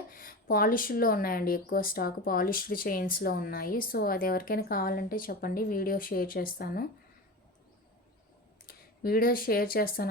పాలిష్లో ఉన్నాయండి ఎక్కువ స్టాక్, పాలిష్డ్ చైన్స్లో ఉన్నాయి. సో అది ఎవరికైనా కావాలంటే చెప్పండి, వీడియో షేర్ చేస్తాను.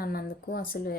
అన్నందుకు అసలు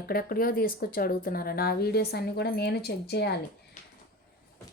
ఎక్కడెక్కడియో తీసుకొచ్చి అడుగుతున్నారండి. ఆ వీడియోస్ అన్నీ కూడా నేను చెక్ చేయాలి.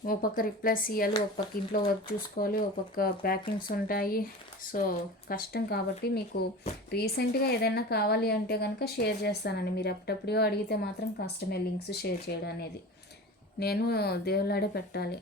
ఓ పక్క రిప్లైస్ ఇవ్వాలి, ఒక పక్క ఇంట్లో వర్క్ చూసుకోవాలి, ఒక పక్క ప్యాకింగ్స్ ఉంటాయి. సో కష్టం. కాబట్టి మీకు రీసెంట్గా ఏదైనా కావాలి అంటే కనుక షేర్ చేస్తానండి. మీరు ఎప్పటికప్పుడో అడిగితే మాత్రం కష్టమే లింక్స్ షేర్ చేయడం అనేది. నేను దేవులాడే పెట్టాలి.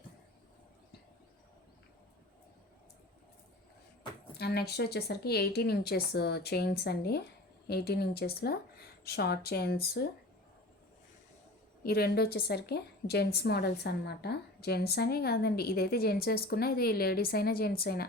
అండ్ నెక్స్ట్ వచ్చేసరికి 18 ఇంచెస్ చైన్స్ అండి. 18 ఇంచెస్లో షార్ట్ చైన్స్. ఈ 2 వచ్చేసరికి జెంట్స్ మోడల్స్ అనమాట. జెంట్స్ అనే కాదండి, ఇదైతే జెంట్స్ వేసుకున్నా, ఇది లేడీస్ అయినా జెంట్స్ అయినా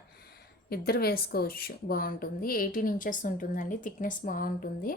ఇద్దరు వేసుకోవచ్చు, బాగుంటుంది. 18 ఇంచెస్ ఉంటుందండి, థిక్నెస్ బాగుంటుంది.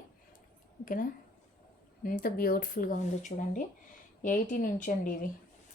ఓకేనా, ఎంత బ్యూటిఫుల్గా ఉందో చూడండి. 18 ఇంచ్ అండి ఇవి.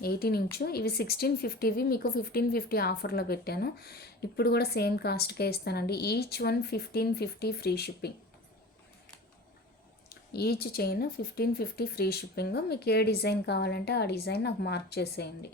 18 ఇంచు. ఇవి 1650వి, మీకు 1550 ఆఫర్లో పెట్టాను. ఇప్పుడు కూడా సేమ్ కాస్ట్కే ఇస్తానండి. Each one 1550 free shipping. Each chain 1550 free shipping. మీకు ఏ డిజైన్ కావాలంటే ఆ డిజైన్ నాకు మార్క్ చేసేయండి.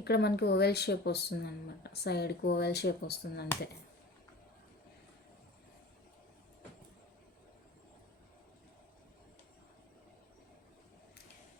ఇక్కడ మనకి ఓవెల్ షేప్ వస్తుంది అనమాట, సైడ్కి ఓవెల్ షేప్ వస్తుంది అంతే.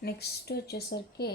నెక్స్ట్ వచ్చేసరికి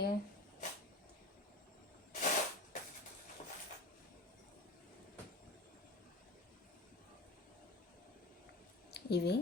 ఇవి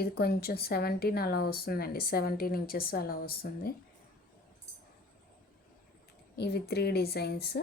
ఇది కొంచెం 17 అలా వస్తుందండి, 17 ఇంచెస్ అలా వస్తుంది. ఇవి 3 డిజైన్స్.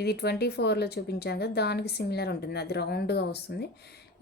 ఇది 24లో చూపించాను కదా, దానికి సిమిలర్ ఉంటుంది, అది రౌండ్గా వస్తుంది.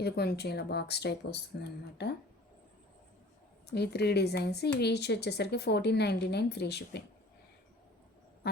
ఇది కొంచెం ఇలా బాక్స్ టైప్ వస్తుంది అనమాట. ఇవి 3 డిజైన్స్. ఇవి ఈచ్ వచ్చేసరికి 1499 ఫ్రీ షిప్పింగ్.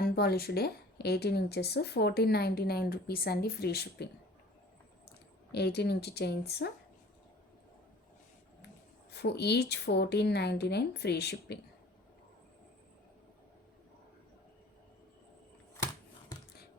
అన్పాలిష్డే 18 ఇంచెస్ 1499 రూపీస్ అండి, free shipping. 18 inch chains each 1499 free shipping.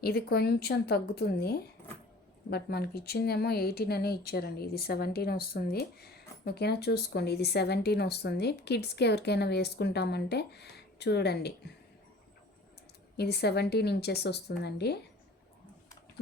ఇది కొంచెం తగ్గుతుంది, బట్ మనకి ఇచ్చిందేమో 18 అనే ఇచ్చారండి. ఇది 17 వస్తుంది, ఓకేనా, చూసుకోండి. ఇది 17 వస్తుంది. కిడ్స్కి ఎవరికైనా వేసుకుంటామంటే చూడండి, ఇది 17 ఇంచెస్ వస్తుందండి.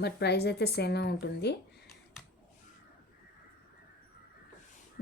బట్ ప్రైస్ అయితే సేమే ఉంటుంది.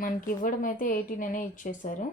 మనకి ఇవ్వడం అయితే 18 అనే ఇచ్చేసారు.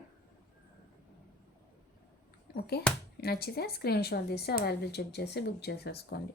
ఓకే, నచ్చితే స్క్రీన్ షాట్ తీసి అవైలబుల్ చెక్ చేసి బుక్ చేసేసుకోండి.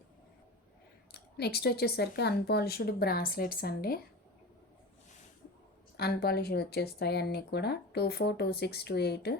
నెక్స్ట్ వచ్చేసరికి అన్పాలిష్డ్ బ్రాస్లెట్స్ అండి. అన్పాలిష్డ్ వచ్చేస్తాయి అన్నీ కూడా. 24, 26, 28.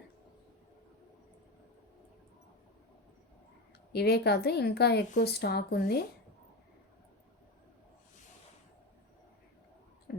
ఇవే కాదు, ఇంకా ఎక్కువ స్టాక్ ఉంది.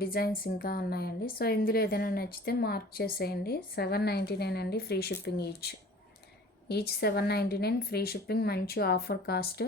డిజైన్స్ ఇంకా ఉన్నాయండి. సో ఇందులో ఏదైనా నచ్చితే మార్క్ చేసేయండి. 799 అండి, free shipping each 799 free shipping. మంచి ఆఫర్ కాస్ట్.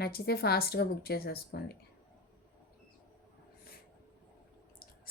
నచ్చితే ఫాస్ట్గా బుక్ చేసేసుకోండి.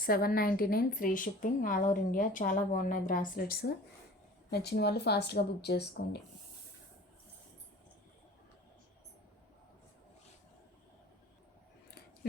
799 free shipping all over India. చాలా బాగున్నాయి బ్రాస్లెట్స్. నచ్చిన వాళ్ళు ఫాస్ట్గా బుక్ చేసుకోండి.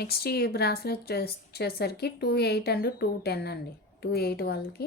నెక్స్ట్ ఈ బ్రాస్లెట్ వచ్చేసరికి 28 అండ్ 210 అండి. 28 వాళ్ళకి,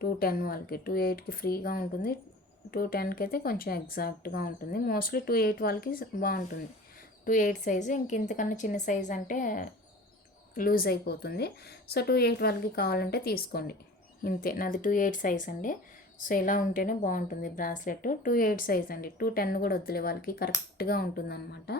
210 వాళ్ళకి. 28కి ఫ్రీగా ఉంటుంది, 210కి అయితే కొంచెం ఎగ్జాక్ట్గా ఉంటుంది. మోస్ట్లీ 28 వాళ్ళకి బాగుంటుంది. 28 సైజు. ఇంతకన్నా చిన్న సైజ్ అంటే లూజ్ అయిపోతుంది. సో 28 వాళ్ళకి కావాలంటే తీసుకోండి. ఇంతే, నాది 28 సైజ్ అండి. సో ఇలా ఉంటేనే బాగుంటుంది బ్రాస్లెట్. 28 సైజ్ అండి. 210 కూడా వద్దులే, వాళ్ళకి కరెక్ట్గా ఉంటుంది అనమాట.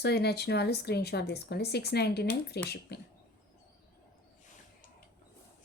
సో ఇది నచ్చిన వాళ్ళు స్క్రీన్ షాట్ తీసుకోండి. 699 ఫ్రీ షిప్పింగ్.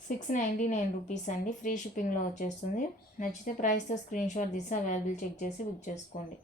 699 రూపీస్ అండి, ఫ్రీ షిప్పింగ్లో వచ్చేస్తుంది. నచ్చితే ప్రైస్తో స్క్రీన్ షాట్ తీసి అవైలబుల్ చెక్ చేసి బుక్ చేసుకోండి.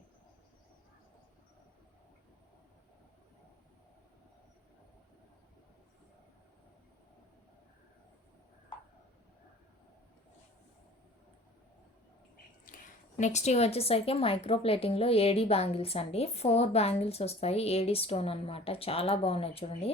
నెక్స్ట్ ఇవి వచ్చేసరికి మైక్రో ప్లేటింగ్లో ఏడీ బ్యాంగిల్స్ అండి. 4 బ్యాంగిల్స్ వస్తాయి. ఏడీ స్టోన్ అనమాట. చాలా బాగున్నాయి చూడండి.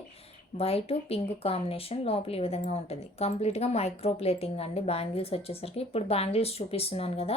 వైట్ పింక్ కాంబినేషన్, లోపల ఈ విధంగా ఉంటుంది. కంప్లీట్గా మైక్రో ప్లేటింగ్ అండి బ్యాంగిల్స్ వచ్చేసరికి. ఇప్పుడు బ్యాంగిల్స్ చూపిస్తున్నాను కదా,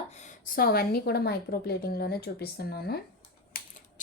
సో అవన్నీ కూడా మైక్రో ప్లేటింగ్లోనే చూపిస్తున్నాను.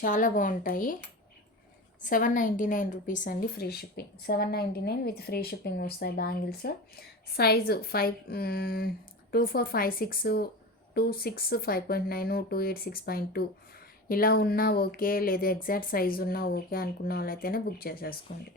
చాలా బాగుంటాయి. 799 రూపీస్ అండి, free shipping. 799 with free shipping వస్తాయి బ్యాంగిల్స్. సైజు 24, 56, 26, 5.9, 28, 6.2 ఇలా ఉన్నా ఓకే, లేదా ఎగ్జాక్ట్ సైజు ఉన్నా ఓకే అనుకున్న వాళ్ళైతేనే బుక్ చేసేసుకోండి.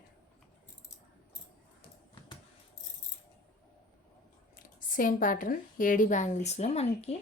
సేమ్ ప్యాటర్న్ ఏడీ బ్యాంగిల్స్లో మనకి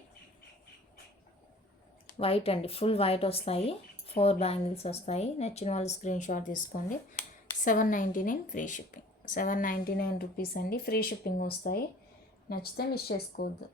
వైట్ అండి, ఫుల్ వైట్ వస్తాయి. 4 బ్యాంగిల్స్ వస్తాయి. నచ్చిన వాళ్ళు స్క్రీన్ షాట్ తీసుకోండి. 799 ఫ్రీ షిప్పింగ్. 799 రూపీస్ అండి, ఫ్రీ షిప్పింగ్ వస్తాయి. నచ్చితే మిస్ చేసుకోవద్దు.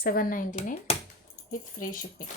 799 with free shipping.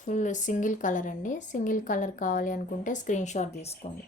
Full single colour అండి. సింగిల్ కలర్ కావాలి అనుకుంటే స్క్రీన్ షాట్ తీసుకోండి.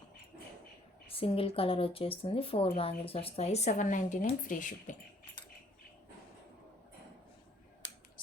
సింగిల్ కలర్ వచ్చేస్తుంది. 4 బ్యాంగిల్స్ వస్తాయి. 799 ఫ్రీ షిప్పింగ్.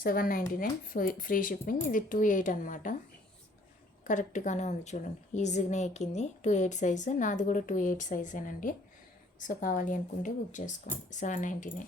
799 free shipping. ఇది 28 అనమాట. కరెక్ట్గానే ఉంది చూడండి, ఈజీగానే ఎక్కింది. 28 సైజు, నాది కూడా 28 సైజేనండి. సో కావాలి అనుకుంటే బుక్ చేసుకోండి. 799.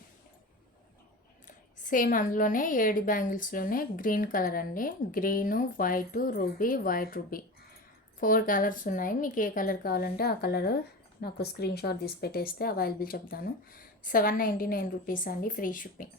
సేమ్ అందులోనే ఏడి బ్యాంగిల్స్లోనే గ్రీన్ కలర్ అండి. Green, white, ruby, white ruby 4 colours ఉన్నాయి. మీకు ఏ కలర్ కావాలంటే ఆ కలర్ నాకు స్క్రీన్ షాట్ తీసి పెట్టేస్తే అవైలబుల్ చెప్తాను. 799 రూపీస్ అండి, ఫ్రీ షిప్పింగ్.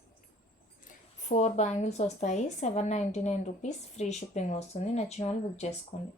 4 బ్యాంగిల్స్ వస్తాయి. 799 రూపీస్, ఫ్రీ షిప్పింగ్ వస్తుంది. నచ్చిన వాళ్ళు బుక్ చేసుకోండి.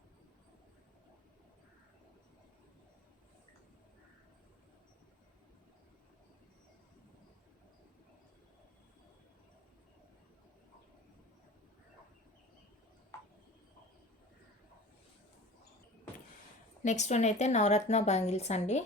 నెక్స్ట్ వన్ అయితే నవరత్న బ్యాంగిల్స్ అండి.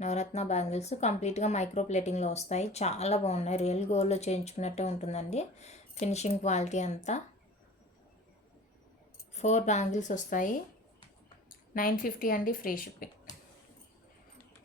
నవరత్న బ్యాంగిల్స్ కంప్లీట్గా మైక్రో ప్లేటింగ్లో వస్తాయి. చాలా బాగున్నాయి. రియల్ గోల్డ్లో చేయించుకున్నట్టే ఉంటుందండి ఫినిషింగ్ క్వాలిటీ అంతా. 4 బ్యాంగిల్స్ వస్తాయి. 950 అండి, ఫ్రీ షిప్పింగ్.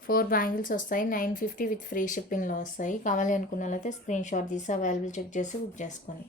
4 బ్యాంగిల్స్ వస్తాయి. 950 విత్ ఫ్రీ షిప్పింగ్లో వస్తాయి. కావాలి అనుకున్న వాళ్ళైతే స్క్రీన్ షాట్ తీసి అవైలబుల్ చెక్ చేసి బుక్ చేసుకోండి.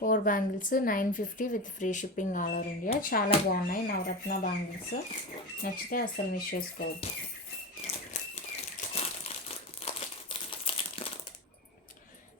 4 bangles 950 with free shipping all over India. చాలా బాగున్నాయి నవరత్న బ్యాంగిల్స్. నచ్చితే అసలు మిస్ చేసుకోవద్దు.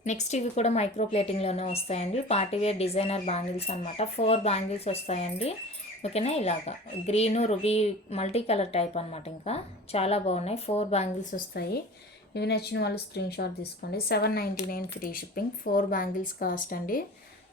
నెక్స్ట్ ఇవి కూడా మైక్రో ప్లేటింగ్లోనే వస్తాయండి. పార్టీవేర్ డిజైనర్ బ్యాంగిల్స్ అనమాట. 4 బ్యాంగిల్స్ వస్తాయండి. ఓకేనా, ఇలాగా green ruby multi colour type అనమాట. ఇంకా చాలా బాగున్నాయి. 4 బ్యాంగిల్స్ వస్తాయి. ఇవి నచ్చిన వాళ్ళు స్క్రీన్ షాట్ తీసుకోండి. 799 ఫ్రీ షిప్పింగ్. 4 బ్యాంగిల్స్ కాస్ట్ అండి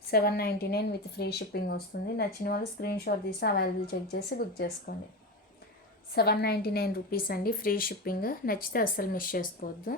799 విత్ ఫ్రీ షిప్పింగ్ వస్తుంది. నచ్చిన వాళ్ళు స్క్రీన్ షాట్ తీసి అవైలబుల్ చెక్ చేసి బుక్ చేసుకోండి. 799 రూపీస్ అండి, ఫ్రీ షిప్పింగ్. నచ్చితే అస్సలు మిస్ చేసుకోవద్దు.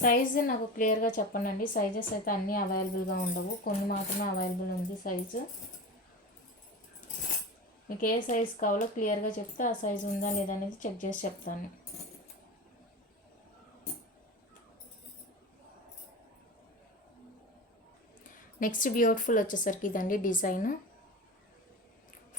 సైజు నాకు క్లియర్గా చెప్పండి. సైజెస్ అయితే అన్నీ అవైలబుల్గా ఉండవు, కొన్ని మాత్రమే అవైలబుల్ ఉంది సైజు. మీకు ఏ సైజు కావాలో క్లియర్గా చెప్తే ఆ సైజు ఉందా లేదా అనేది చెక్ చేసి చెప్తాను. నెక్స్ట్ బ్యూటిఫుల్ వచ్చేసరికి ఇదండి డిజైన్.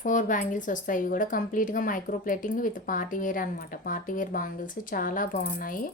4 బ్యాంగిల్స్ వస్తాయి. ఇవి కూడా కంప్లీట్గా micro plating with party wear అనమాట. పార్టీ వేర్ బ్యాంగిల్స్ చాలా బాగున్నాయి.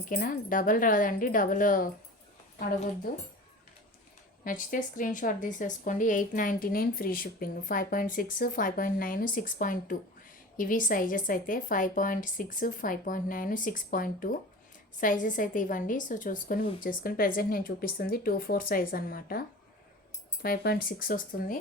ఓకేనా, డబల్ రాదండి, డబల్ అడగొద్దు. నచ్చితే స్క్రీన్ షాట్ తీసేసుకోండి. 899 ఫ్రీ షిప్పింగ్. 5.6, 5.9, 6.2 ఇవి సైజెస్ అయితే. 5.6, 5.9, 6.2 సైజెస్ అయితే ఇవ్వండి. సో చూసుకొని బుక్ చేసుకొని. ప్రజెంట్ నేను చూపిస్తుంది 2/4 సైజ్ అనమాట. 5.6 వస్తుంది.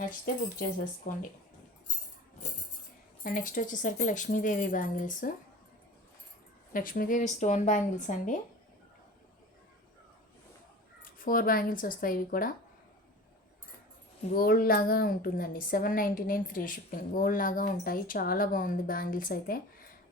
నచ్చితే బుక్ చేసేసుకోండి. అండ్ నెక్స్ట్ వచ్చేసరికి Lakshmidevi bangles. Lakshmidevi stone bangles అండి. 4 బ్యాంగిల్స్ వస్తాయి. ఇవి కూడా గోల్డ్ లాగా ఉంటుందండి. 799 ఫ్రీ షిప్పింగ్. గోల్డ్ లాగా ఉంటాయి. చాలా బాగుంది బ్యాంగిల్స్ అయితే,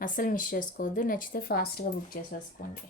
అస్సలు మిస్ చేసుకోవద్దు. నచ్చితే ఫాస్ట్గా బుక్ చేసేసుకోండి.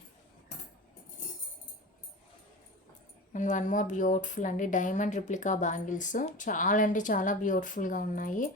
అండ్ వన్ మోర్ బ్యూటిఫుల్ అండి డైమండ్ రిప్లికా బ్యాంగిల్స్. చాలా అంటే చాలా బ్యూటిఫుల్గా ఉన్నాయి.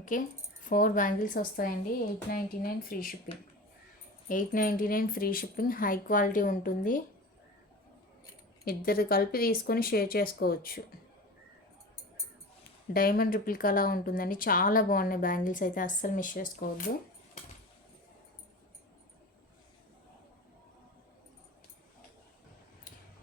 ఓకే, 4 బ్యాంగిల్స్ వస్తాయండి. 899 free shipping. 899 free shipping. High quality ఉంటుంది. ఇద్దరు కలిపి తీసుకొని షేర్ చేసుకోవచ్చు. డైమండ్ రిప్లికాలా ఉంటుందండి. చాలా బాగున్నాయి బ్యాంగిల్స్ అయితే, అస్సలు మిస్ చేసుకోవద్దు.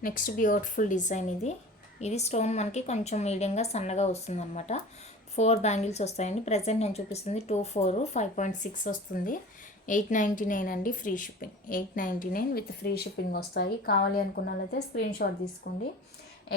నెక్స్ట్ బ్యూటిఫుల్ డిజైన్ ఇది. ఇది స్టోన్ మనకి కొంచెం మీడియంగా సన్నగా వస్తుంది అనమాట. 4 బ్యాంగిల్స్ వస్తాయండి. ప్రజెంట్ నేను చూపిస్తుంది 2, 4, 5.6 వస్తుంది. 899 అండి, free shipping. 899 with free shipping వస్తాయి. కావాలి అనుకున్న వాళ్ళైతే స్క్రీన్ షాట్ తీసుకోండి.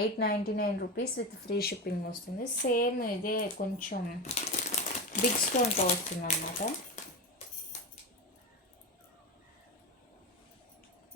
899 రూపీస్ విత్ ఫ్రీ షిప్పింగ్ వస్తుంది. సేమ్ ఇదే కొంచెం బిగ్ స్టోన్తో వస్తుంది అనమాట.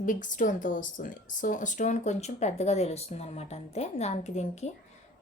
బిగ్ స్టోన్తో వస్తుంది. సో స్టోన్ కొంచెం పెద్దగా తెలుస్తుంది అనమాట, అంతే. దానికి దీనికి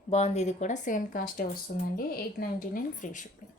బాగుంది. ఇది కూడా సేమ్ కాస్టే వస్తుందండి. 899 free shipping.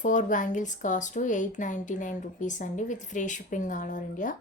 4 bangles cost 899 rupees అండి with free shipping all over India.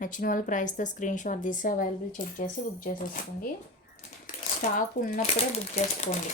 నచ్చిన వాళ్ళు ప్రైస్తో స్క్రీన్ షాట్ తీసి అవైలబుల్ చెక్ చేసి బుక్ చేసేసుకోండి. స్టాక్ ఉన్నప్పుడే బుక్ చేసుకోండి.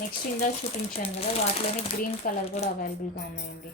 నెక్స్ట్ ఇందాక చూపించాను కదా, వాటిలోనే గ్రీన్ కలర్ కూడా అవైలబుల్గా ఉన్నాయండి.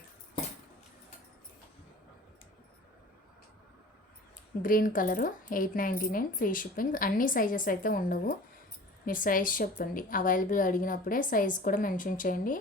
Green colour 899 free shipping. అన్ని సైజెస్ అయితే ఉండవు. మీరు సైజ్ చెప్పండి, అవైలబుల్ అడిగినప్పుడే సైజ్ కూడా మెన్షన్ చేయండి.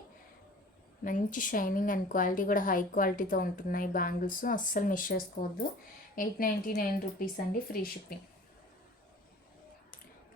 మంచి షైనింగ్ అండ్ క్వాలిటీ కూడా హై క్వాలిటీతో ఉంటున్నాయి బ్యాంగిల్స్, అస్సలు మిస్ చేసుకోవద్దు. 899 రూపీస్ అండి, ఫ్రీ షిప్పింగ్.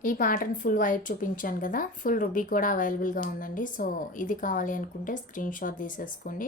ఈ ప్యాటర్న్ ఫుల్ వైట్ చూపించాను కదా, ఫుల్ రుబీ కూడా అవైలబుల్గా ఉందండి. సో ఇది కావాలి అనుకుంటే స్క్రీన్ షాట్ తీసేసుకోండి.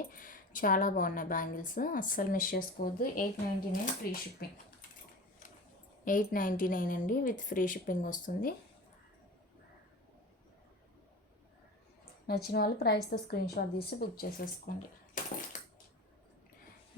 చాలా బాగున్నాయి బ్యాంగిల్స్, అస్సలు మిస్ చేసుకోవద్దు. 899 ఫ్రీ షిప్పింగ్. 899 అండి విత్ ఫ్రీ షిప్పింగ్ వస్తుంది. నచ్చిన వాళ్ళు ప్రైస్తో స్క్రీన్ షాట్ తీసి బుక్ చేసేసుకోండి.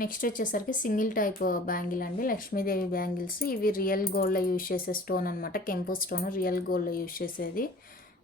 నెక్స్ట్ వచ్చేసరికి సింగిల్ టైప్ బ్యాంగిల్ అండి, లక్ష్మీదేవి బ్యాంగిల్స్. ఇవి రియల్ గోల్డ్లో యూజ్ చేసే స్టోన్ అనమాట. కెంపో స్టోన్ రియల్ గోల్డ్లో యూజ్ చేసేది.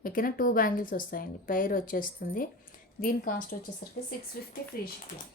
ఓకేనా, 2 బ్యాంగిల్స్ వస్తాయండి. పెయిర్ వచ్చేస్తుంది. దీని కాస్ట్ వచ్చేసరికి 650 ఫ్రీ షిప్పింగ్.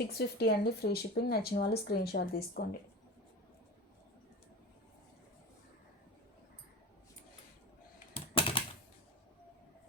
650 అండి, ఫ్రీ షిప్పింగ్. నచ్చిన వాళ్ళు స్క్రీన్ షాట్ తీసుకోండి.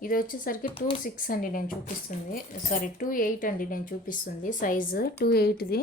ఇది వచ్చేసరికి 2.6 అండి నేను చూపిస్తుంది, సారీ 2.8 అండి నేను చూపిస్తుంది సైజు. 2.8ది.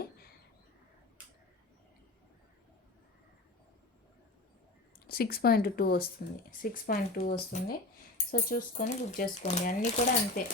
$6.2 వస్తుంది. 6.2 వస్తుంది. సో చూసుకొని బుక్ చేసుకోండి. అన్నీ కూడా అంతే.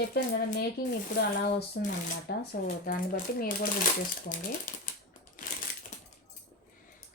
చెప్పాను కదా మేకింగ్ ఇప్పుడు అలా వస్తుంది అనమాట. సో దాన్ని బట్టి మీరు కూడా బుక్ చేసుకోండి.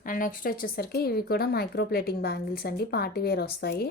అండ్ నెక్స్ట్ వచ్చేసరికి ఇవి కూడా మైక్రో ప్లేటింగ్ బ్యాంగిల్స్ అండి, పార్టీ వేర్ వస్తాయి.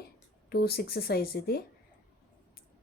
2/6 సైజ్, ఇది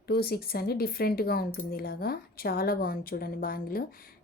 2/6 అండి. డిఫరెంట్గా ఉంటుంది ఇలాగా, చాలా బాగుంది చూడండి బ్యాంగిల్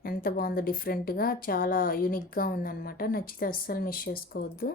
ఎంత బాగుందో, డిఫరెంట్గా చాలా యూనిక్గా ఉందన్నమాట. నచ్చితే అస్సలు మిస్ చేసుకోవద్దు.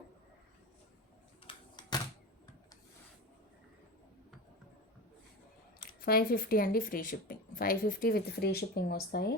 $550 అండి free shipping. 550 with free shipping వస్తాయి.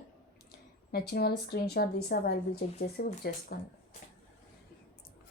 నచ్చిన వాళ్ళు స్క్రీన్ షాట్ తీసి అవైలబుల్ చెక్ చేసి బుక్ చేసుకోండి.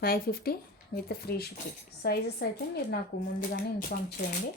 550 విత్ ఫ్రీ షిప్పింగ్. సైజెస్ అయితే మీరు నాకు ముందుగానే ఇన్ఫామ్ చేయండి,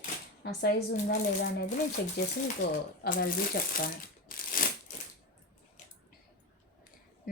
ఆ సైజు ఉందా లేదా అనేది నేను చెక్ చేసి మీకు అవైలబుల్ చెప్తాను.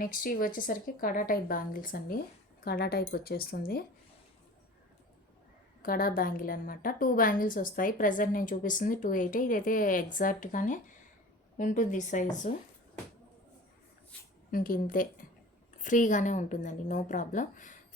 నెక్స్ట్ ఇవి వచ్చేసరికి కడా టైప్ బ్యాంగిల్స్ అండి. కడా టైప్ వచ్చేస్తుంది, కడా బ్యాంగిల్ అనమాట. 2 బ్యాంగిల్స్ వస్తాయి. ప్రజెంట్ నేను చూపిస్తుంది 280. ఇదైతే ఎగ్జాక్ట్గానే ఉంటుంది సైజు, ఇంతే ఫ్రీగానే ఉంటుందండి, నో ప్రాబ్లం,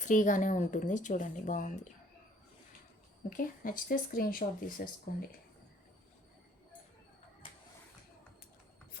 ఫ్రీగానే ఉంటుంది. చూడండి బాగుంది. ఓకే, నచ్చితే స్క్రీన్ షాట్ తీసేసుకోండి.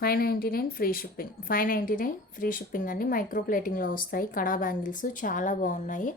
599 ఫ్రీ షిప్పింగ్. 599 ఫ్రీ షిప్పింగ్ అండి. మైక్రో ప్లేటింగ్లో వస్తాయి కడా బ్యాంగిల్స్, చాలా బాగున్నాయి.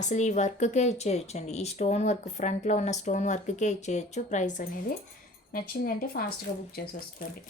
అసలు ఈ వర్క్కే ఇచ్చేయచ్చు అండి, ఈ స్టోన్ వర్క్ ఫ్రంట్లో ఉన్న స్టోన్ వర్క్కే ఇచ్చేయచ్చు. ప్రైస్ అనేది నచ్చిందంటే ఫాస్ట్గా బుక్ చేసేసుకోండి.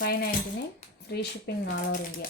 599 free shipping all over India.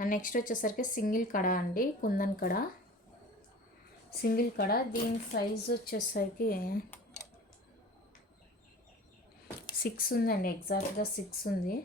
And next వచ్చేసరికి సింగిల్ కడా అండి, కుందన్ కడా, సింగిల్ కడా. దీని సైజ్ వచ్చేసరికి 6 ఉందండి, ఎగ్జాక్ట్గా 6 ఉంది.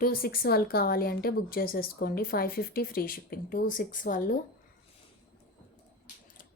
2/6 వాళ్ళు కావాలి అంటే బుక్ చేసేసుకోండి. 550 ఫ్రీ షిప్పింగ్. 2/6 వాళ్ళు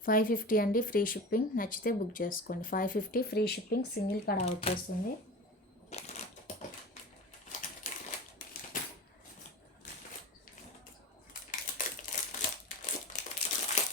550 అండి ఫ్రీ షిప్పింగ్. నచ్చితే బుక్ చేసుకోండి. 550 ఫ్రీ షిప్పింగ్, సింగిల్ కడా వచ్చేస్తుంది.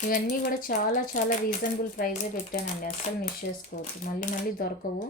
ఇవన్నీ కూడా చాలా చాలా రీజనబుల్ ప్రైజే పెట్టానండి, అస్సలు మిస్ చేసుకోవద్దు. మళ్ళీ దొరకవు,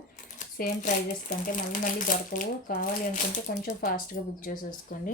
సేమ్ ప్రైజెస్ కంటే మళ్ళీ దొరకవు. కావాలి అనుకుంటే కొంచెం ఫాస్ట్గా బుక్ చేసేసుకోండి.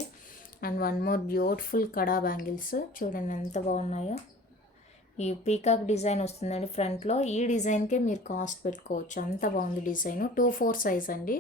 And one more beautiful kada bangles చూడండి ఎంత బాగున్నాయో. ఈ పీకాక్ డిజైన్ వస్తుందండి ఫ్రంట్లో, ఈ డిజైన్కే మీరు కాస్ట్ పెట్టుకోవచ్చు, అంత బాగుంది డిజైన్. 2/4 సైజ్ అండి,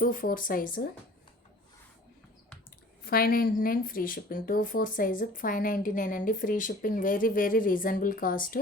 2/4 సైజు. 599 free shipping. 2/4 సైజు 599 అండి free shipping. Very very reasonable cost.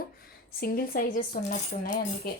Single sizes ఉన్నట్టున్నాయి అందుకే.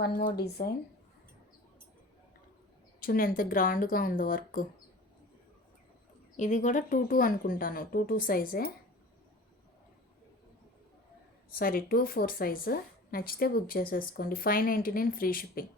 వన్ మోర్ డిజైన్ చూడండి ఎంత గ్రాండ్గా ఉందో వర్క్. ఇది కూడా 2/2 అనుకుంటాను, 2/2 సైజే, సారీ 2/4 సైజు. నచ్చితే బుక్ చేసేసుకోండి. 599 ఫ్రీ షిప్పింగ్.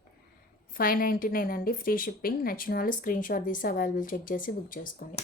599 అండి ఫ్రీ షిప్పింగ్. నచ్చిన వాళ్ళు స్క్రీన్ షాట్ తీసి అవైలబుల్ చెక్ చేసి బుక్ చేసుకోండి.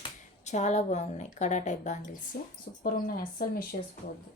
చాలా బాగున్నాయి కడా టైప్ బ్యాంగిల్స్, సూపర్ ఉన్నాయి, అస్సలు మిస్ చేసుకోవద్దు.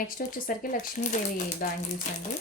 నెక్స్ట్ వచ్చేసరికి లక్ష్మీదేవి బ్యాంగిల్స్ అండి,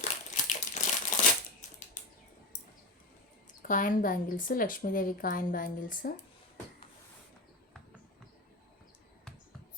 coin bangles, Lakshmidevi coin bangles.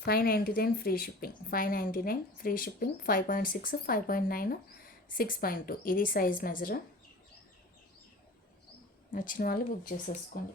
599 free shipping. 599 free shipping. 5.6, 5.9, 6.2 ఇది సైజ్ మెజర్. నచ్చిన వాళ్ళు బుక్ చేసేసుకోండి.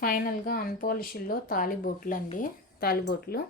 ఫైనల్గా అన్పాలిష్డ్లో తాళిబొట్లు అండి, తాళిబొట్లు.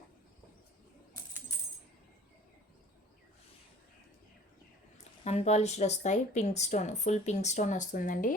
అన్పాలిష్డ్ వస్తాయి, pink stone, full pink stone వస్తుందండి.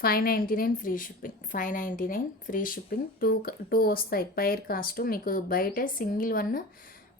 599 ఫ్రీ షిప్పింగ్. 599 free shipping. 2 వస్తాయి పైర్ కాస్ట్. మీకు బయట సింగిల్ వన్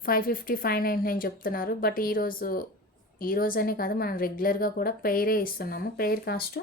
550, 599 చెప్తున్నారు, బట్ ఈరోజు అనే కాదు, మనం రెగ్యులర్గా కూడా పెయిరే ఇస్తున్నాము. పెయిర్ కాస్ట్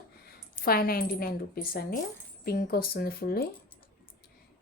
599 రూపీస్ అండి. పింక్ వస్తుంది ఫుల్.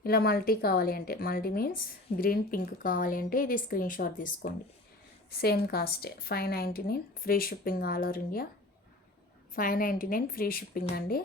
ఇలా మల్టీ కావాలి అంటే, మల్టీ మీన్స్ గ్రీన్ పింక్ కావాలి అంటే ఇది స్క్రీన్ షాట్ తీసుకోండి. సేమ్ కాస్టే 599 free shipping all over India. 599 free shipping అండి.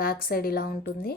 బ్యాక్ సైడ్ ఇలా ఉంటుంది,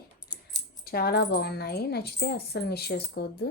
చాలా బాగున్నాయి, నచ్చితే అస్సలు మిస్ చేసుకోవద్దు.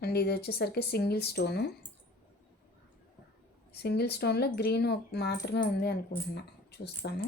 అండ్ ఇది వచ్చేసరికి సింగిల్ స్టోను, సింగిల్ స్టోన్లో గ్రీన్ మాత్రమే ఉంది అనుకుంటున్నా, చూస్తాను.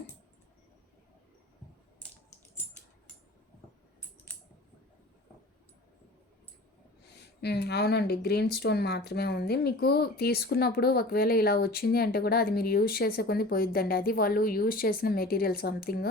అవునండి. గ్రీన్ స్టోన్ మాత్రమే ఉంది. మీకు తీసుకున్నప్పుడు ఒకవేళ ఇలా వచ్చింది అంటే కూడా అది మీరు యూజ్ చేసే కొద్దీ పోయిద్దండి. అది వాళ్ళు యూజ్ చేసిన మెటీరియల్ సంథింగ్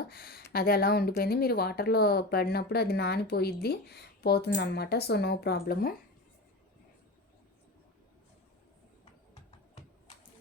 అది అలా ఉండిపోయింది. మీరు వాటర్‌లో పడినప్పుడు అది నానిపోయిద్ది, పోతుందనమాట. So, no problem.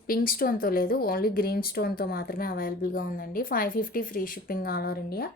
పింక్ స్టోన్‌తో లేదు. ఓన్లీ గ్రీన్ స్టోన్‌తో మాత్రమే అవైలబుల్‌గా ఉందండి. 550 free shipping all over India.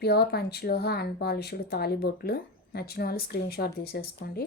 Pure పంచలోహ అన్‌పాలిష్డ్ తాళిబొట్లు. నచ్చిన వాళ్ళు స్క్రీన్ షాట్ తీసేసుకోండి.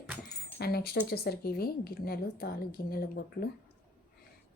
అండ్ నెక్స్ట్ వచ్చేసరికి ఇవి గిన్నెలు, తాళి గిన్నెల బొట్లు.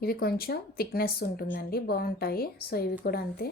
ఇవి కొంచెం థిక్నెస్ ఉంటుందండి, బాగుంటాయి. సో ఇవి కూడా అంతే.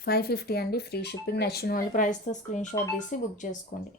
550 అండి ఫ్రీ షిప్పింగ్. నచ్చిన వాళ్ళు ప్రైస్తో స్క్రీన్ షాట్ తీసి బుక్ చేసుకోండి.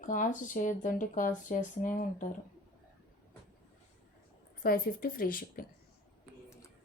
కాల్స్ చేయొద్దంటే కాల్స్ చేస్తూనే ఉంటారు. 550 ఫ్రీ షిప్పింగ్.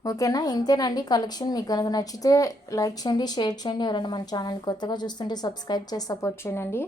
ఓకేనా, ఇంతేనండి కలెక్షన్. మీకు కనుక నచ్చితే లైక్ చేయండి, షేర్ చేయండి. ఎవరైనా మన ఛానల్ కొత్తగా చూస్తుంటే సబ్స్క్రైబ్ చేసి సపోర్ట్ చేయండి.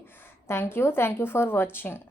Thank you for watching.